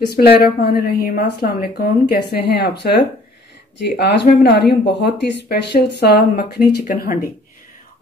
बिस्मिल्लाहिर्रहमानिर्रहीम। अस्सलाम वालेकुम। कैसे हैं आप सब जी। आज मैं बना रही हूँ बहुत ही स्पेशल सा मखनी चिकन हांडी।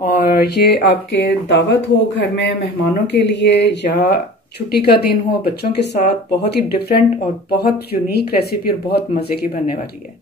और ये आपके दावत हो घर में मेहमानों के लिए या छुट्टी का दिन हो बच्चों के साथ, बहुत ही डिफरेंट और बहुत यूनिक रेसिपी और बहुत मजे की बनने वाली है।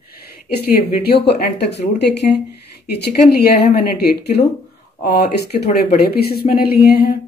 इसलिए वीडियो को एंड तक जरूर देखें। ये चिकन लिया है मैंने 1.5 किलो और इसके थोड़े बड़े पीसेस मैंने लिए हैं।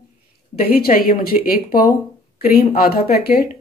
दही चाहिए मुझे 1 पाव, क्रीम आधा पैकेट,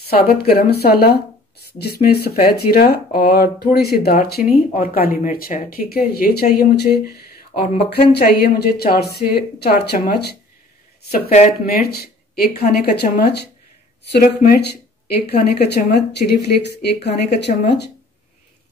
साबुत गरम मसाला जिसमें सफेद जीरा और थोड़ी सी दालचीनी और काली मिर्च है, ठीक है, ये चाहिए मुझे। और मक्खन चाहिए मुझे 4 से 4 चम्मच, सफेद मिर्च 1 खाने का चम्मच, सुरख मिर्च 1 खाने का चम्मच, चिली फ्लेक्स 1 खाने का चम्मच,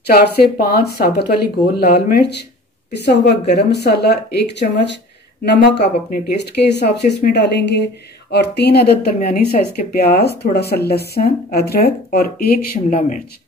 4 से 5 साबुत वाली गोल लाल मिर्च, पिसा हुआ गरम मसाला 1 चम्मच, नमक आप अपने टेस्ट के हिसाब से इसमें डालेंगे, और 3 अदद दरमियानी साइज के प्याज, थोड़ा सा लहसुन, अदरक और 1 शिमला मिर्च।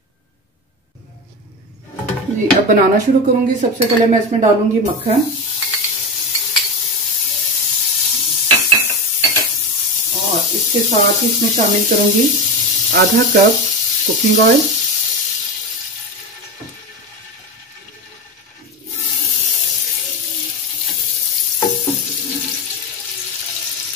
जी अब बनाना शुरू करूंगी। सबसे पहले मैं इसमें डालूंगी मक्खन और इसके साथ ही इसमें शामिल करूंगी आधा कप कुकिंग ऑयल,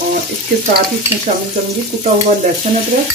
और इसके साथ ही इसमें शामिल करूंगी कुटा हुआ लहसुन अदरक,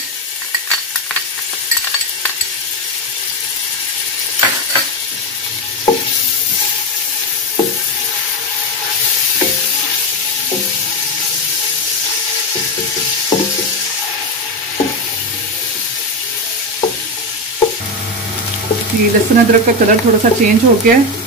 लहसुन अदरक का कलर थोड़ा सा चेंज हो गया है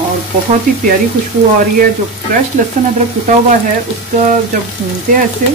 और बहुत ही प्यारी खुशबू आ रही है। जो फ्रेश लहसुन अदरक कुटा हुआ है उसका जब भूनते हैं ऐसे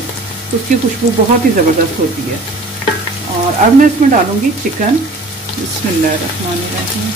तो उसकी खुशबू बहुत ही ज़बरदस्त होती है। और अब मैं इसमें डालूंगी चिकन। बिस्मिल्लाहिर्रहमानिर्रहीम।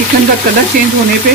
चिकन का कलर चेंज होने पे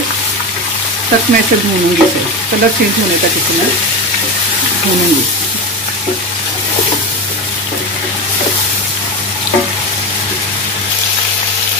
तक मैं इसे भूनूंगी। इसे कलर चेंज होने तक इसे मैं भूनूंगी।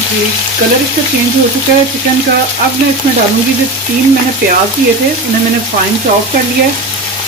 जी कलर इसका चेंज हो चुका है चिकन का। अब मैं इसमें डालूंगी जो 3 मैंने प्याज लिए थे उन्हें मैंने फाइन चॉप कर लिया है,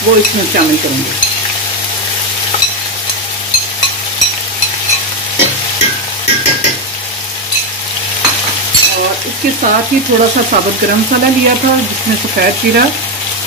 वो इसमें शामिल करूंगी। और इसके साथ ही थोड़ा सा साबुत गरम मसाला लिया था जिसमें सफ़ेद जीरा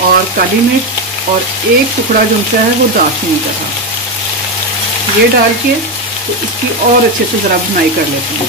और काली मिर्च और 1 टुकड़ा जो उनका है वो दालचीनी का था। ये डाल के तो इसकी और अच्छे से ज़रा भुनाई कर लेते हैं।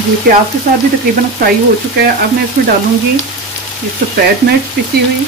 जी प्याज के साथ भी तकरीबन फ्राई हो चुका है। अब मैं इसमें डालूंगी ये सफ़ेद मिर्च पिसी हुई,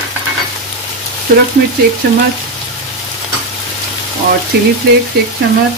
सुरख मिर्च 1 चम्मच और चिली फ्लेक्स 1 चम्मच,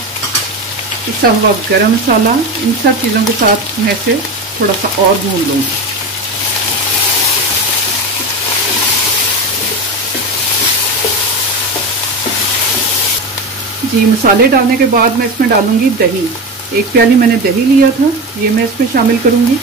पिसा हुआ गरम मसाला। इन सब चीज़ों के साथ मैं इसे थोड़ा सा और भून लूँगी। जी मसाले डालने के बाद मैं इसमें डालूंगी दही। 1 प्याली मैंने दही लिया था, ये मैं इसमें शामिल करूंगी।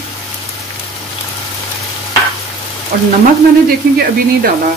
और नमक मैंने देखेंगे अभी नहीं डाला।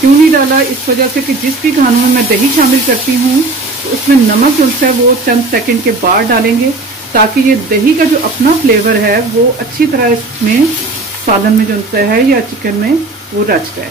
क्यों नहीं डाला? इस वजह से कि जिस भी खानों में मैं दही शामिल करती हूँ तो उसमें नमक जो है वो चंद सेकंड के बाद डालेंगे ताकि ये दही का जो अपना फ्लेवर है वो अच्छी तरह इसमें सालन में जो है या चिकन में वो रच जाए।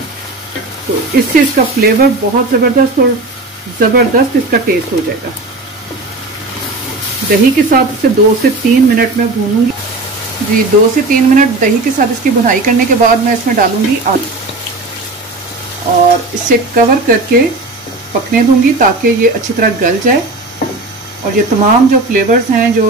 तो इससे इसका फ्लेवर बहुत ज़बरदस्त इसका टेस्ट हो जाएगा। दही के साथ इसे 2 से 3 मिनट में भूनूंगी। जी 2 से 3 मिनट दही के साथ इसकी भुनाई करने के बाद मैं इसमें डालूंगी आलू और इसे कवर करके पकने दूंगी ताकि ये अच्छी तरह गल जाए और ये तमाम जो फ्लेवर्स हैं जो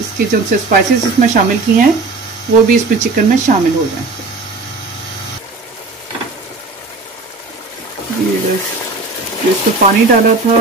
इसके जो स्पाइसेस इसमें शामिल किए हैं वो भी इसमें चिकन में शामिल हो जाएं। जो इसको पानी डाला था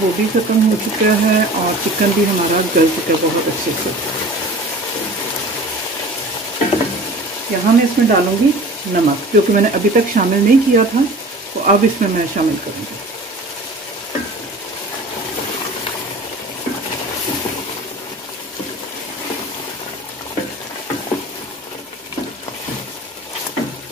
वो भी खत्म हो चुका है और चिकन भी हमारा गल चुका है बहुत अच्छे से। यहाँ मैं इसमें डालूंगी नमक जो कि मैंने अभी तक शामिल नहीं किया था, तो अब इसमें मैं शामिल करूंगी।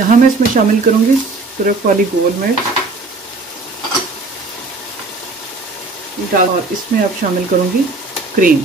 यहाँ मैं इसमें शामिल करूंगी सुरख वाली गोल मिर्च और इसमें अब शामिल करूंगी क्रीम,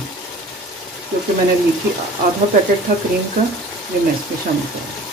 क्योंकि मैंने ली थी आधा पैकेट था क्रीम का, ये मैं इसमें शामिल करूंगी।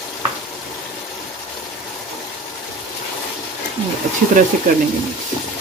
अच्छी तरह से कर लेंगे मिक्स।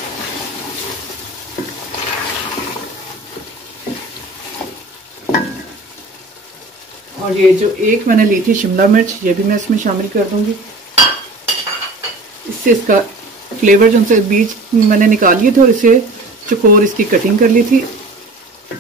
और ये जो एक मैंने ली थी शिमला मिर्च, ये भी मैं इसमें शामिल कर दूंगी। इससे इसका फ्लेवर जो उनसे बीज मैंने निकाल लिए थे और इसे चकोर इसकी कटिंग कर ली थी,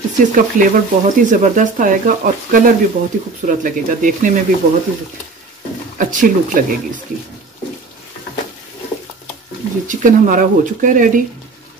इससे इसका फ्लेवर बहुत ही ज़बरदस्त आएगा और कलर भी बहुत ही खूबसूरत लगेगा, देखने में भी बहुत ही अच्छी लुक लगेगी इसकी। ये चिकन हमारा हो चुका है रेडी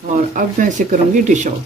और अब मैं इसे करूंगी डिश आउट।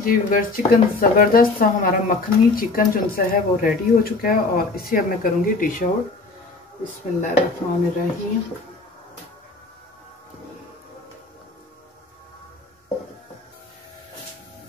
जी व्यूअर्स, चिकन ज़बरदस्त सा हमारा मखनी चिकन जो है वो रेडी हो चुका है और इसे अब मैं करूंगी डिश आउट। बिस्मिल्लाहिर्रहमानिर्रहीम।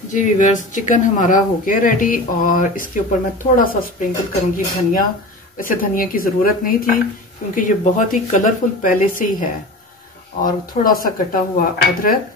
जी व्यूअर्स, चिकन हमारा हो गया रेडी और इसके ऊपर मैं थोड़ा सा स्प्रिंकल करूंगी धनिया। वैसे धनिया की ज़रूरत नहीं थी क्योंकि ये बहुत ही कलरफुल पहले से ही है। और थोड़ा सा कटा हुआ अदरक,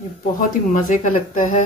ये बहुत ही मज़े का लगता है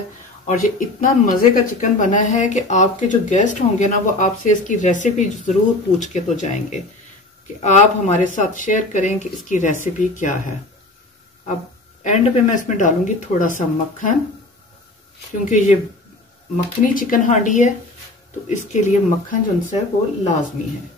और ये इतना मज़े का चिकन बना है कि आपके जो गेस्ट होंगे ना वो आपसे इसकी रेसिपी ज़रूर पूछ के तो जाएंगे कि आप हमारे साथ शेयर करें कि इसकी रेसिपी क्या है। अब एंड पे मैं इसमें डालूंगी थोड़ा सा मक्खन, क्योंकि ये मखनी चिकन हांडी है तो इसके लिए मक्खन जो है वो लाजमी है।